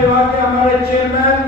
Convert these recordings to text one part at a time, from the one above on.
पेवा के हमारे चेयरमैन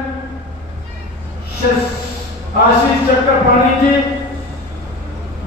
आशीष चक्रपाणी जी,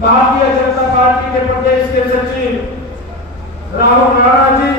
भारतीय जनता पार्टी के प्रदेश के सचिव राहुल राणा जी,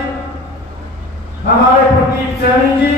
हमारे प्रदीप सैनी जी,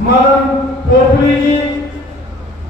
मदन पोपली जी,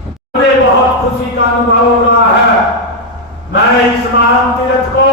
मुझे बहुत खुशी का अनुभव हो रहा है। मैं इस महान तीर्थ को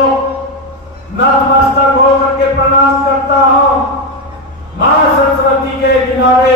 नतमस्तक होकर के प्रणाम करता हूँ। मां सरस्वती के किनारे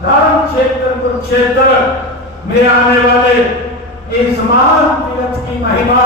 धर्म क्षेत्र कुरुक्षेत्र में आने वाले इस महान तीर्थ की महिमा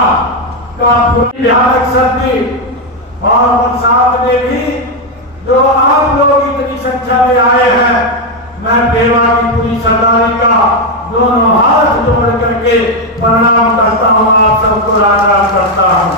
का भयानक सर्दी और बरसात में भी जो आप लोग इतनी संख्या में आए हैं, मैं पेवा की पूरी सरदारी का दोनों हाथ जोड़ करके प्रणाम करता हूँ, आप सबको राम राम करता हूँ।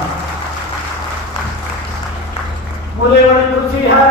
मुझे बड़ी खुशी है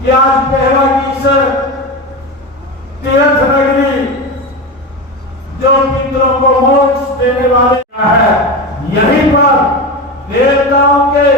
कि आज पेवा की इस तीर्थ नगरी जो पितरों को मोक्ष देने वाले है, यहीं पर देवताओं के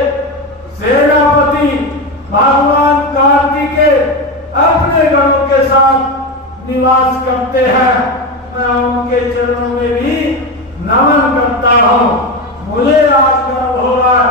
सेनापति भगवान कार्तिकेय अपने गणों के साथ निवास करते हैं। मैं उनके चरणों में भी नमन करता हूँ। मुझे आज गर्व हो रहा है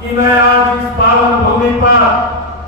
कि मैं आज इस पावन भूमि पर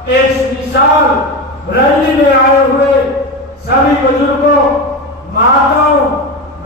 एक विशाल रैली में आए हुए सभी बुजुर्गों, माताओं,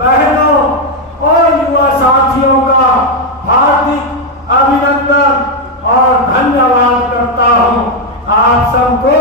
बहनों और युवा साथियों का हार्दिक अभिनंदन और धन्यवाद करता हूँ। आप सबको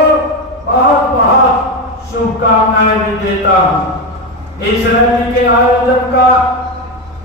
बहुत बहुत शुभकामनाएं भी देता हूँ। इस रैली के आयोजन का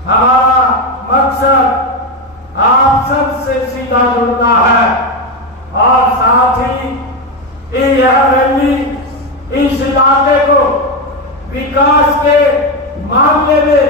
हमारा मकसद आप सबसे सीधा जुड़ना है और साथ ही यह रैली इस इलाके को विकास के मामले में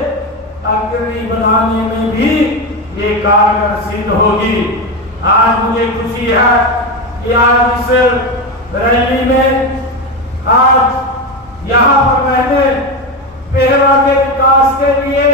अग्रणी बनाने में भी ये कारगर सिद्ध होगी। आज मुझे खुशी है कि आज इस रैली में आज यहाँ पर मैंने पेवा के विकास के लिए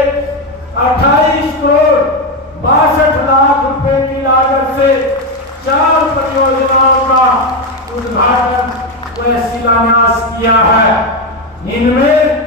28 करोड़ 62 लाख रुपए की लागत से 4 परियोजनाओं का उद्घाटन व शिलान्यास किया है। इनमें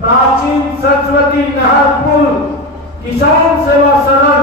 प्राचीन सरस्वती नहर पुल, किसान सेवा सदन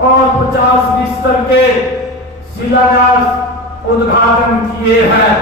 और 50 बिस्तर के शिलान्यास उद्घाटन किए हैं।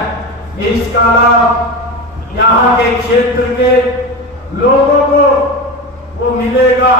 इसका लाभ यहाँ के क्षेत्र के लोगों को वो मिलेगा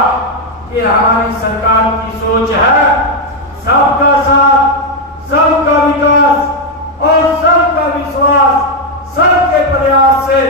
कि हमारी सरकार की सोच है सबका साथ, सबका विकास और सबका विश्वास, सबके प्रयास से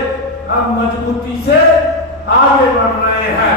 हम मजबूती से आगे बढ़ रहे हैं।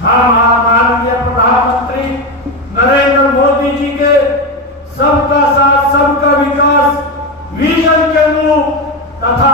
हम माननीय प्रधानमंत्री नरेंद्र मोदी जी के सबका साथ, सबका विकास विजन के अनुरूप तथा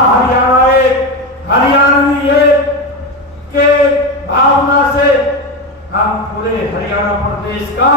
हरियाणवी एक के भावना से हम पूरे हरियाणा प्रदेश का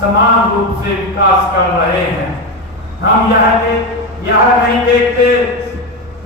समान रूप से विकास कर रहे हैं। हम यह नहीं देखते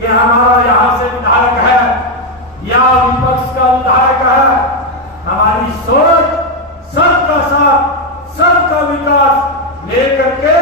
कि हमारा यहाँ से विधायक है या विपक्ष का विधायक है। हमारी सोच सबका साथ, सबका विकास लेकर के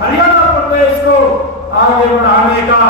हरियाणा प्रदेश को आगे बढ़ाने का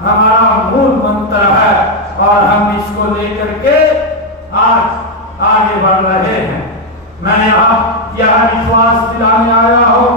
हमारा मूल मंत्र है और हम इसको लेकर के आज आगे बढ़ रहे हैं। मैं यहाँ यह विश्वास दिलाने आया हूँ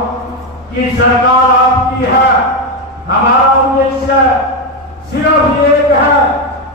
कि सरकार आपकी है। हमारा उद्देश्य सिर्फ एक है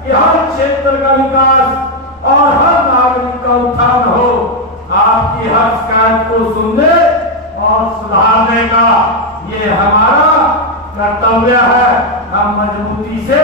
कि हर क्षेत्र का विकास और हर नागरिक का उत्थान हो। आपकी हर शिकायत को सुनने और सुधारने का ये हमारा कर्तव्य है। हम मजबूती से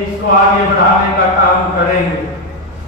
इसको आगे बढ़ाने का काम करेंगे।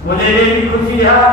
मुझे ये भी खुशी है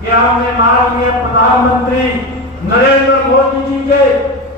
कि हमने माननीय प्रधानमंत्री नरेंद्र मोदी जी के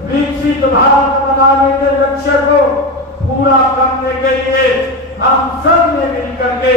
विकसित भारत बनाने के लक्ष्य को पूरा करने के लिए हम सब ने मिलकर के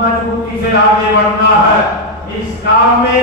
मजबूती से आगे बढ़ना है। इस काम में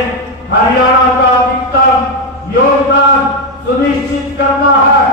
हरियाणा का अधिकतम योगदान सुनिश्चित करना है।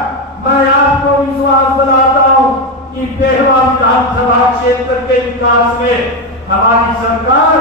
मैं आपको विश्वास दिलाता हूँ कि पेवा विधानसभा क्षेत्र के विकास में हमारी सरकार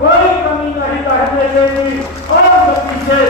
कोई कमी नहीं रहने देगी और गति से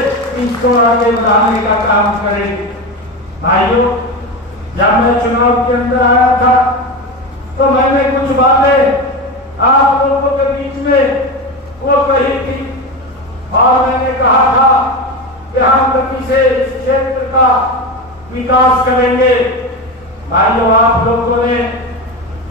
इसको आगे बढ़ाने का काम करेगी। भाइयों, जब मैं चुनाव के अंदर आया था का विकास करेंगे। भाइयों, आप लोगों ने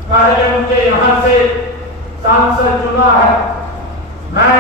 पहले मुझे यहाँ से सांसद चुना है, मैं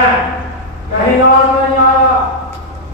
कहीं और नहीं आया,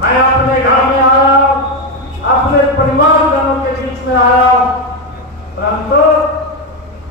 मैं अपने घर में आया, अपने परिवारजनों के बीच में आया। परंतु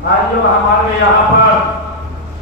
भाइयों, हमारे यहाँ पर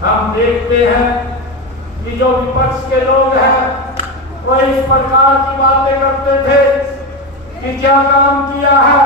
हम देखते हैं कि जो विपक्ष के लोग हैं वो इस प्रकार की बातें करते थे कि क्या काम किया है,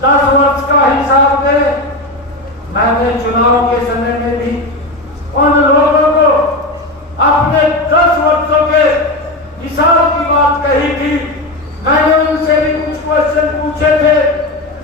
10 वर्ष का हिसाब दे। मैंने चुनाव के समय में भी उन लोगों को अपने 10 वर्षों के हिसाब की बात कही थी। मैंने उनसे भी कुछ क्वेश्चन पूछे थे।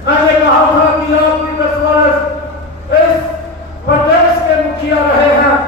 मैंने कहा था कि आप भी 10 वर्ष इस प्रदेश के मुखिया रहे हैं,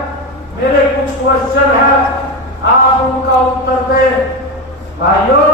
मेरे कुछ क्वेश्चन है, आप उनका उत्तर दें। भाइयों,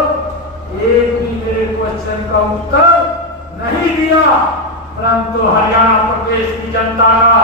एक भी मेरे क्वेश्चन का उत्तर नहीं दिया। परंतु हरियाणा प्रदेश की जनता का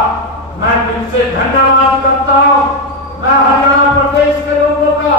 मैं दिल से धन्यवाद करता हूँ। मैं हरियाणा प्रदेश के लोगों का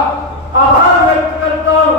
आभार व्यक्त करता हूँ।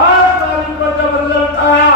8 तारीख को जब रिजल्ट आया,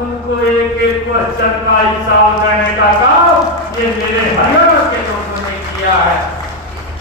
उनको एक एक क्वेश्चन का हिसाब देने का काम ये मेरे हरियाणा के लोगों ने किया है।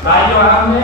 भाइयों, हमने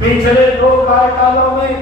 पिछले 2 कार्यकालों में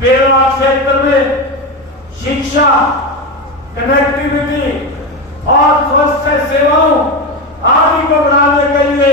पेड़वा क्षेत्र में शिक्षा, कनेक्टिविटी और स्वास्थ्य सेवाओं आदि को बढ़ाने के लिए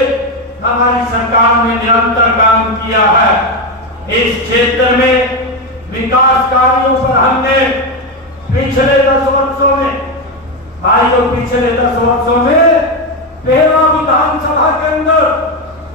हमारी सरकार ने निरंतर काम किया है। इस क्षेत्र में विकास कार्यों पर हमने पिछले 10 वर्षों में, भाइयों, पिछले 10 वर्षों में पेड़वा विधानसभा के अंदर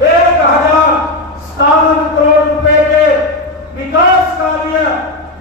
1057 करोड़ रुपए के विकास कार्य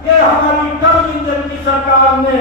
ये हमारी डबल इंजन की सरकार ने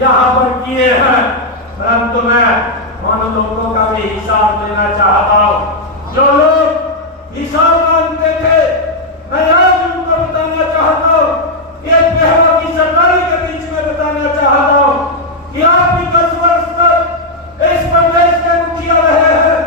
यहाँ पर किए हैं। परंतु मैं उन लोगों का भी हिसाब देना चाहता हूँ जो लोग हिसाब मांगते थे। मैं आज उनको बताना चाहता हूँ, ये पेड़वा की सरकार के बीच में बताना चाहता हूँ कि आप भी 10 वर्ष तक इस प्रदेश के मुखिया रहे हैं।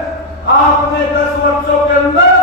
आपने 10 वर्षों के अंदर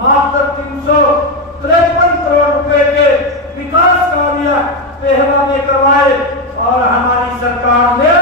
मात्र 353 करोड़ रुपए के विकास कार्य पेड़वा में करवाए और हमारी सरकार ने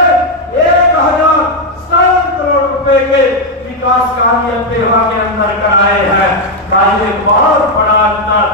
1057 करोड़ रुपए के विकास कार्य पेड़वा के अंदर कराए हैं। भाई, बहुत बड़ा अंतर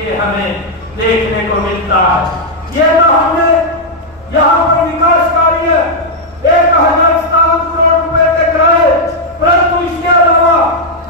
ये हमें देखने को मिलता है। ये तो हमने यहाँ पर विकास कार्य 1057 करोड़ रुपए के कराए, परंतु इसके अलावा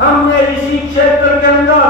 हमने इसी क्षेत्र के अंदर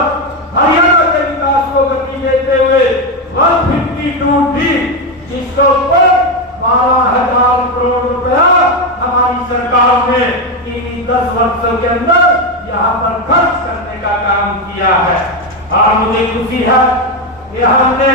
हरियाणा के विकास को गति देते हुए 152D, जिसके ऊपर 12,000 करोड़ रुपया हमारी सरकार ने इन 10 वर्षों के अंदर यहाँ पर खर्च करने का काम किया है। और मुझे खुशी है कि हमने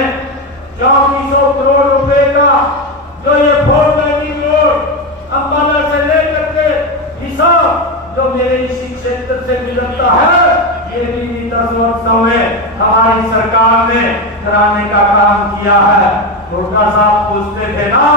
3400 करोड़ रुपए का जो ये 4 लाइन रोड अंबाला से लेकर के हिसाब जो मेरे इसी क्षेत्र से गुजरता है, ये भी 10 वर्षों में हमारी सरकार ने कराने का काम किया है। छोटा साहब पूछते थे ना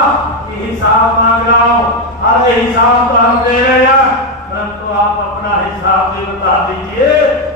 कि हिसाब मांग रहा हूँ, अरे हिसाब तो हम दे रहे हैं, परंतु आप अपना हिसाब भी बता दीजिए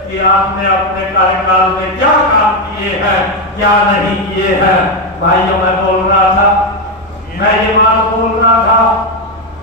कि आपने अपने कार्यकाल में क्या काम किए हैं, क्या नहीं किए हैं। भाइयों, मैं बोल रहा था, मैं ये बात बोल रहा था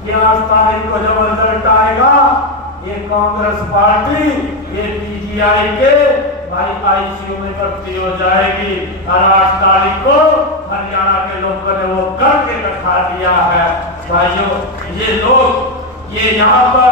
कि 8 तारीख को जब रिजल्ट आएगा, ये कांग्रेस पार्टी ये पीजीआई के भाई आईसीयू में भर्ती हो जाएगी। और 8 तारीख को हरियाणा के लोगों ने वो करके दिखा दिया है। भाइयों, ये लोग ये यहाँ पर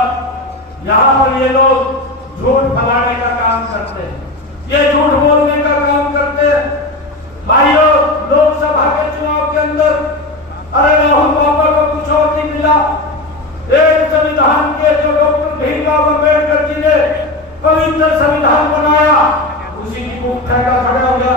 ये लोग झूठ फैलाने का काम करते हैं, ये झूठ बोलने का काम करते हैं। भाइयों, लोकसभा के चुनाव के अंदर अरे राहुल बाबा को कुछ और नहीं मिला। एक संविधान के जो डॉक्टर भीमराव अम्बेडकर जी ने पवित्र संविधान बनाया, उसी की बुक फेंका खड़ा हो गया।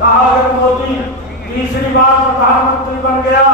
कहा अगर मोदी तीसरी बार प्रधानमंत्री बन गया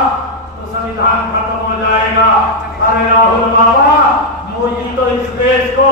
तो संविधान खत्म हो जाएगा। अरे राहुल बाबा, मोदी तो इस देश को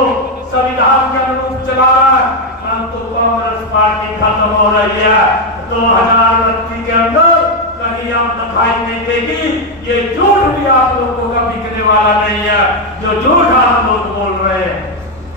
संविधान के अनुरूप चला रहा है, परंतु कांग्रेस पार्टी खत्म हो रही है। 2029 के अंदर कहीं आप दिखाई नहीं देगी। ये झूठ भी आप लोगों का बिकने वाला नहीं है, जो झूठ आप लोग बोल रहे हैं।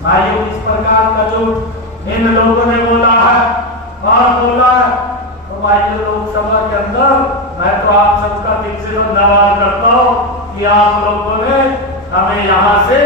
भाइयों, इस प्रकार का झूठ इन लोगों ने बोला है और बोला है। तो आइए लोकसभा के अंदर मैं तो आप सबका दिल से धन्यवाद करता हूँ कि आप लोगों ने हमें यहाँ से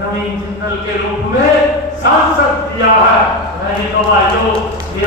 नवीन जिंदल के रूप में सांसद दिया है। नहीं तो भाइयों ये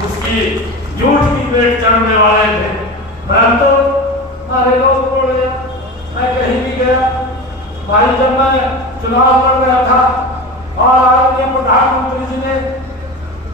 उसकी झूठ की पेट चढ़ने वाले थे, परंतु हमारे लोग बोले। मैं कहीं भी गया भाई, जब मैं चुनाव लड़ रहा था और आदरणीय प्रधानमंत्री जी ने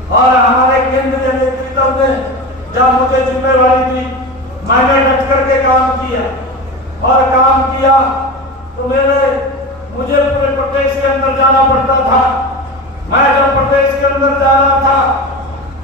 और हमारे केंद्रीय नेतृत्व ने जब मुझे जिम्मेवारी दी, मैंने डट करके काम किया और काम किया तो मुझे पूरे प्रदेश के अंदर जाना पड़ता था। मैं जब प्रदेश के अंदर जा रहा था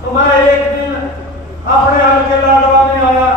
तो मैं एक दिन अपने हल्के लाडवा में आया।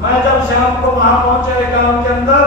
मैं जब शाम को वहां पहुंचे गांव के अंदर,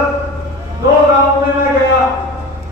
2 गांव में मैं गया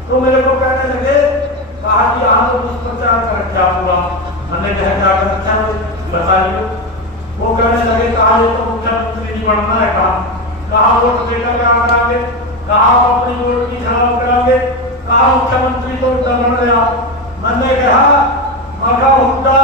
तो मेरे को कहने लगे, कहा कि यहाँ तो दुष्प्रचार कर क्या पूरा। मैंने कहा क्या कर अच्छा बताइए। वो कहने लगे, कहा ये तो मुख्यमंत्री नहीं बनना है, कहा वोट देकर क्या करांगे, कहा अपनी वोट की खराब करांगे, कहा मुख्यमंत्री तो डर गया। मैंने कहा मका हुड्डा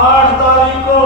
8 तारीख को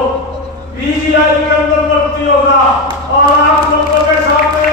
पीजीआई के अंदर भर्ती होगा और आप लोगों के सामने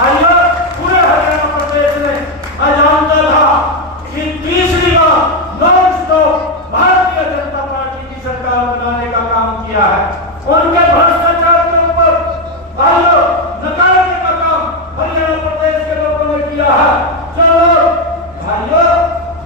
आइए। पूरे हरियाणा प्रदेश में मैं जानता था कि तीसरी बार non stop Bharatiya Janata party की सरकार बनाने का काम किया है। उनके भ्रष्टाचार के ऊपर भाइयों नकारने का काम हरियाणा प्रदेश के लोगों ने किया है। चलो भाइयों,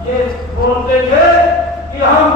ये बोलते थे कि हम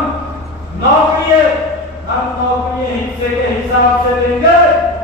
नौकरी हिस्से के हिसाब से देंगे,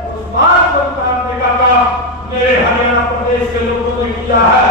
उस बात को उतारने का काम मेरे हरियाणा प्रदेश के लोगों ने किया है।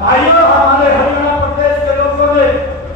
भाइयों, हमारे हरियाणा प्रदेश के लोगों ने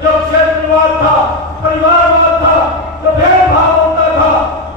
जो क्षेत्रवाद था, परिवारवाद था, जो भेदभाव होता था,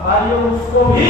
भाइयों उसको भी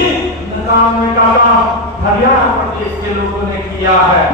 नकारने का काम हरियाणा प्रदेश के लोगों ने किया है।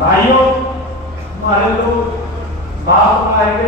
भाइयों, हमारे लोग बात आएंगे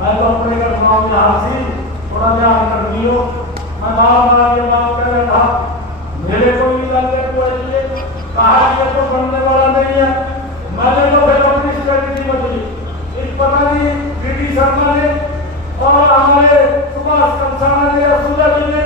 मैं तो अपने घर गाँव में हासिल थोड़ा ध्यान कर दियो। मैं बार ये बात कर रहा था, मेरे को भी लगे कहा ये तो बनने वाला नहीं है। मैंने तो फिर अपनी स्ट्रेटेजी बदली। एक पता नहीं डी शर्मा ने और हमारे सुभाष कंसाना ने या सूरज ने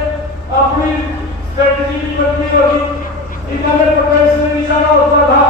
अपनी स्ट्रेटेजी भी बदली होगी। इन्होंने प्रदेश में नहीं जाना होता था,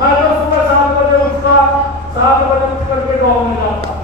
मैं तो सुबह 7 बजे उठता, 7 बजे उठ करके गाँव में जाता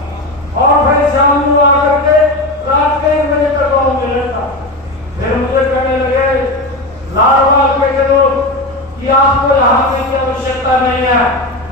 और फिर शाम को आकर के रात के 1 बजे तक गाँव में रहता। फिर मुझे कहने लगे लालबाग के लोग कि आपको यहाँ आने की आवश्यकता नहीं है,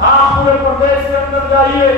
आप पूरे प्रदेश के अंदर जाइए,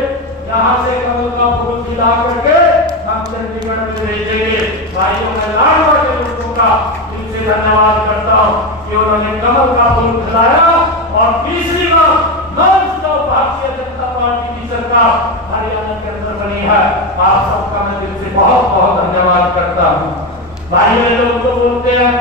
यहाँ से कमल का फूल खिला करके हम चंडीगढ़ में भेजेंगे। भाइयों, मैं लालबाग के लोगों का दिल से धन्यवाद करता हूँ कि उन्होंने कमल का फूल खिलाया और तीसरी बार non stop Bharatiya Janata party की सरकार हरियाणा के अंदर बनी है। आप सबका मैं दिल से बहुत बहुत धन्यवाद करता हूँ। भाइयों, लोग तो बोलते हैं,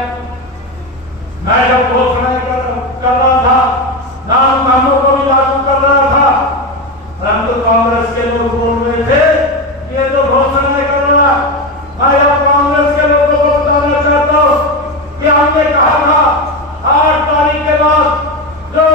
मैं जब घोषणा कर रहा था, नाम कामों को भी लागू कर रहा था, परंतु कांग्रेस के लोग बोल रहे थे कि ये तो घोषणा कर रहा। मैं अब कांग्रेस के लोगों को बताना चाहता हूँ कि हमने कहा था 8 तारीख के बाद जो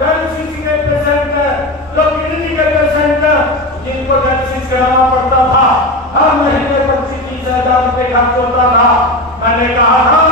डायलिसिस के पेशेंट है, जो किडनी के पेशेंट है, जिनको डायलिसिस कराना पड़ता था, हर महीने 25,000 रुपए खर्च होता था, मैंने कहा था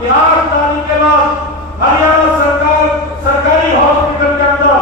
कि 8 तारीख के बाद हरियाणा सरकार सरकारी हॉस्पिटल के अंदर,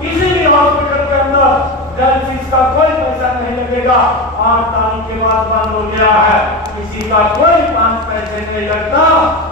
किसी भी हॉस्पिटल के अंदर डायलिसिस का कोई पैसा नहीं लगेगा। 8 तारीख के बाद बंद हो गया है, किसी का कोई 5 पैसे नहीं लगता,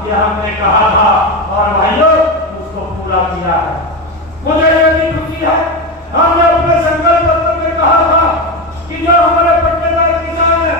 ये हमने कहा था और भाइयों उसको पूरा किया है। मुझे ये भी खुशी है, हमने अपने संकल्प पत्र में कहा था कि जो हमारे पट्टेदार किसान है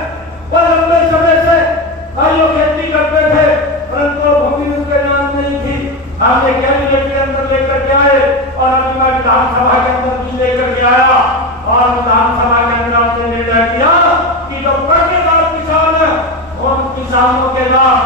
वो लंबे समय से भाइयों खेती करते थे, परंतु भूमि उनके नाम नहीं थी। हमने कैबिनेट के अंदर लेकर के आए और अभी मैं विधानसभा के अंदर भी लेकर के आया और विधानसभा के अंदर हमने निर्णय किया कि जो पट्टेदार किसान है उन किसानों के नाम,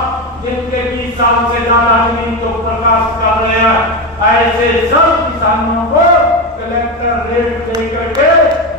जिनके 20 साल से ज्यादा जमीन को प्रकाश कर रहे हैं, ऐसे सब किसानों को कलेक्टर रेट दे करके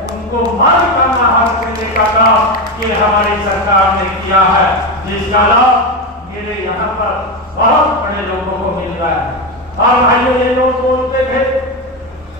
उनको मालिकाना हक देने का काम ये हमारी सरकार ने किया है, जिसका लाभ मेरे यहाँ पर बहुत बड़े लोगों को मिल रहा है। और भाइयों, ये लोग बोलते थे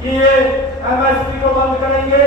कि ये एमएसपी को बंद करेंगे,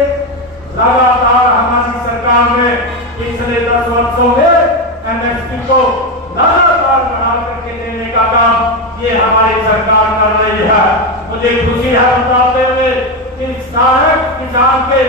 लगातार हमारी सरकार ने पिछले 10 वर्षों में एमएसपी को लगातार बढ़ा मुझे खुशी है बताते हुए कि सहायक किसान के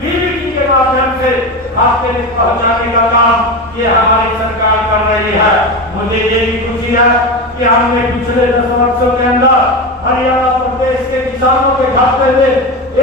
डीबीटी के माध्यम से खाते में पहुंचाने का काम ये हमारी सरकार कर रही है। मुझे ये भी खुशी है कि हमने पिछले 10 वर्षों के अंदर हरियाणा प्रदेश के किसानों के खाते में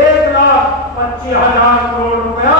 1,25,000 करोड़ रुपया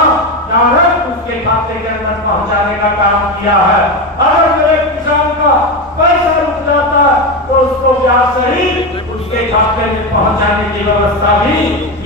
डायरेक्ट उसके खाते के अंदर पहुंचाने का काम किया है। अगर मेरे किसान का पैसा रुक जाता है तो उसको ब्याज सहित उसके खाते में पहुंचाने की व्यवस्था भी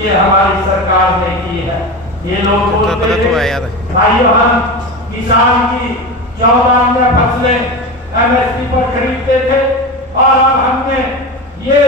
ये हमारी सरकार ने की है। ये लोग बोलते हैं भाइयों हम किसान की 14 अन्य फसलें MSP पर खरीदते थे और अब हमने ये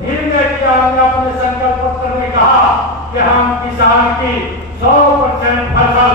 निर्णय किया, हमने अपने संकल्प पत्र में कहा कि हम किसान की 100% फसल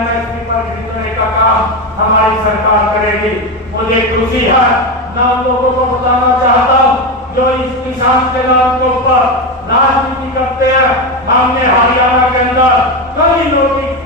MSP पर खरीदने का काम हमारी सरकार करेगी। मुझे खुशी है, मैं उन लोगों को बताना चाहता हूँ जो इस किसान के नाम के ऊपर राजनीति करते हैं। हमने हरियाणा के अंदर कई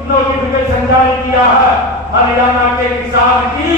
नोटिफिकेशन जारी किया है। हरियाणा के किसान की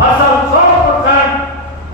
फसल 100%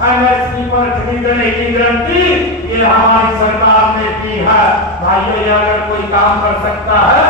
MSP पर खरीदने की गारंटी ये हमारी सरकार ने की है। भाइयों ये अगर कोई काम कर सकता है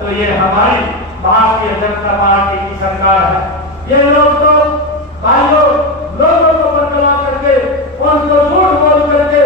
तो ये हमारी भारतीय जनता पार्टी की सरकार है। ये लोग तो भाइयों लोगों को बदला करके उनको झूठ बोल करके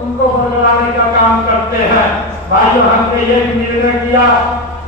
उनको बदलाने का काम करते हैं। भाइयों हमने ये भी निर्णय किया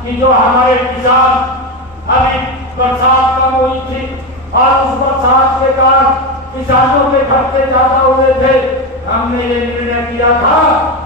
कि जो हमारे किसान अभी बरसात कम हुई थी और उस बरसात के कारण किसानों के खर्चे ज्यादा हुए थे, हमने ये निर्णय किया था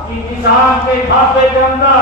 कि किसान के खाते के अंदर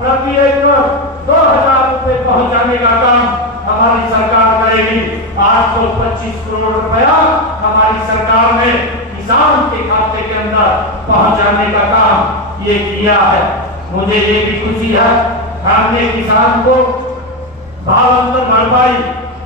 प्रति एकड़ 2,000 रुपए पहुंचाने का काम हमारी सरकार करेगी। 825 करोड़ रुपया हमारी सरकार ने किसान के खाते के अंदर पहुंचाने का काम ये किया है। मुझे ये भी खुशी है, हमने किसान को भावांतर भरपाई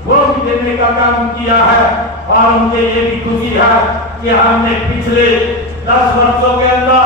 वो भी देने का काम किया है। और मुझे ये भी खुशी है कि हमने पिछले 10 वर्षों के अंदर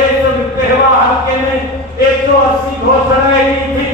190 हल्के में 180 घोषणाएं की थी।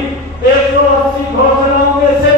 180 घोषणाओं में से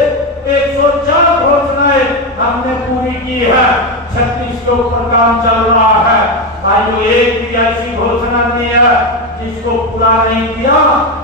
104 घोषणाएं हमने पूरी की है। 36 के ऊपर काम चल रहा है। भाइयों एक भी ऐसी घोषणा नहीं है जिसको पूरा नहीं किया,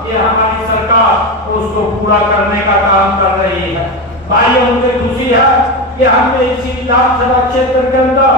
ये हमारी सरकार उसको पूरा करने का काम कर रही है। भाइयों मुझे खुशी है कि हमने इसी विधानसभा क्षेत्र के अंदर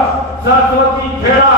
सरस्वती खेड़ा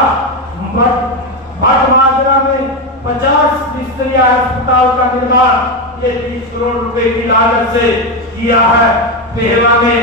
भटमाजरा में 50 स्तरीय अस्पताल का निर्माण ये 30 करोड़ रुपए की लागत से किया है। पेहवा में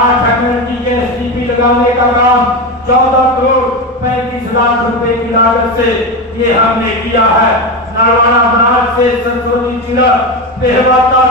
8 MLT के STP लगाने का काम 14 करोड़ 35 लाख रुपए की लागत से ये हमने किया है। नरवाड़ा बनारस से सरस्वती जिला पेहवा तक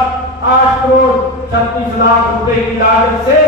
8 करोड़ 36 लाख रुपए की लागत से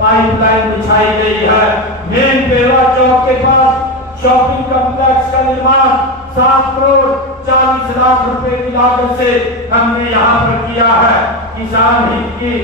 पाइपलाइन बिछाई गई है। मेन पेहवा चौक के पास शॉपिंग कॉम्प्लेक्स का निर्माण 7 करोड़ 40 लाख रुपए की लागत से हमने यहाँ पर किया है। किसान हित की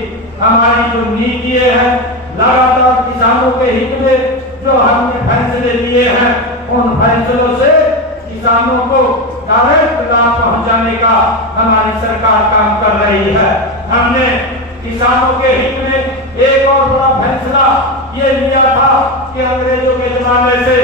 हमारी जो नीति है, लगातार किसानों के हित में जो हमने फैसले लिए हैं, उन फैसलों से किसानों को डायरेक्ट लाभ पहुंचाने का हमारी सरकार काम कर रही है। हमने किसानों के हित में एक और बड़ा फैसला ये लिया था कि अंग्रेजों के जमाने से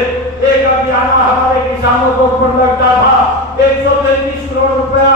एक अभियान हमारे किसानों को ऊपर लगता था। 133 करोड़ रुपया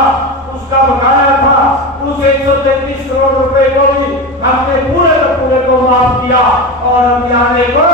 उसका बकाया था। उस 133 करोड़ रुपए को भी हमने पूरे को माफ किया और अभियान को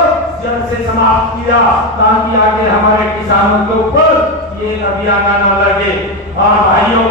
जड़ से समाप्त किया ताकि आगे हमारे किसानों के ऊपर ये अभियान न लगे। और भाइयों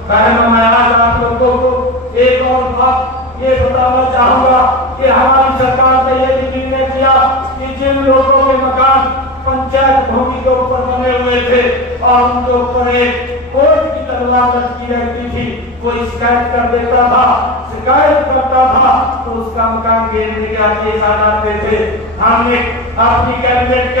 बहनों मैं आज आप लोगों को एक और बात ये बताना चाहूंगा कि हमारी सरकार ने ये भी निर्णय किया कि जिन लोगों के मकान पंचायत भूमि के ऊपर बने हुए थे और उनके ऊपर एक कोर्ट की तलवार लटकी रहती थी, कोई शिकायत कर देता था, शिकायत करता था तो उसका मकान गिरने के आदेश आ जाते थे। हमने अपनी कैबिनेट के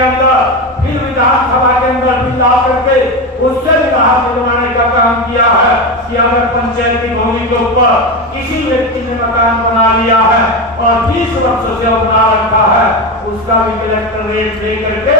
अंदर फिर विधानसभा के अंदर भी ला करके उससे भी राहत दिलवाने का काम किया है कि अगर पंचायती भूमि के ऊपर किसी व्यक्ति ने मकान बना लिया है और 20 वर्षों से बना रखा है, उसका भी कलेक्टर रेट दे करके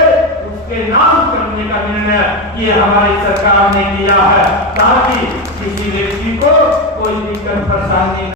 उसके नाम करने का निर्णय ये हमारी सरकार ने किया है ताकि किसी व्यक्ति को कोई दिक्कत परेशानी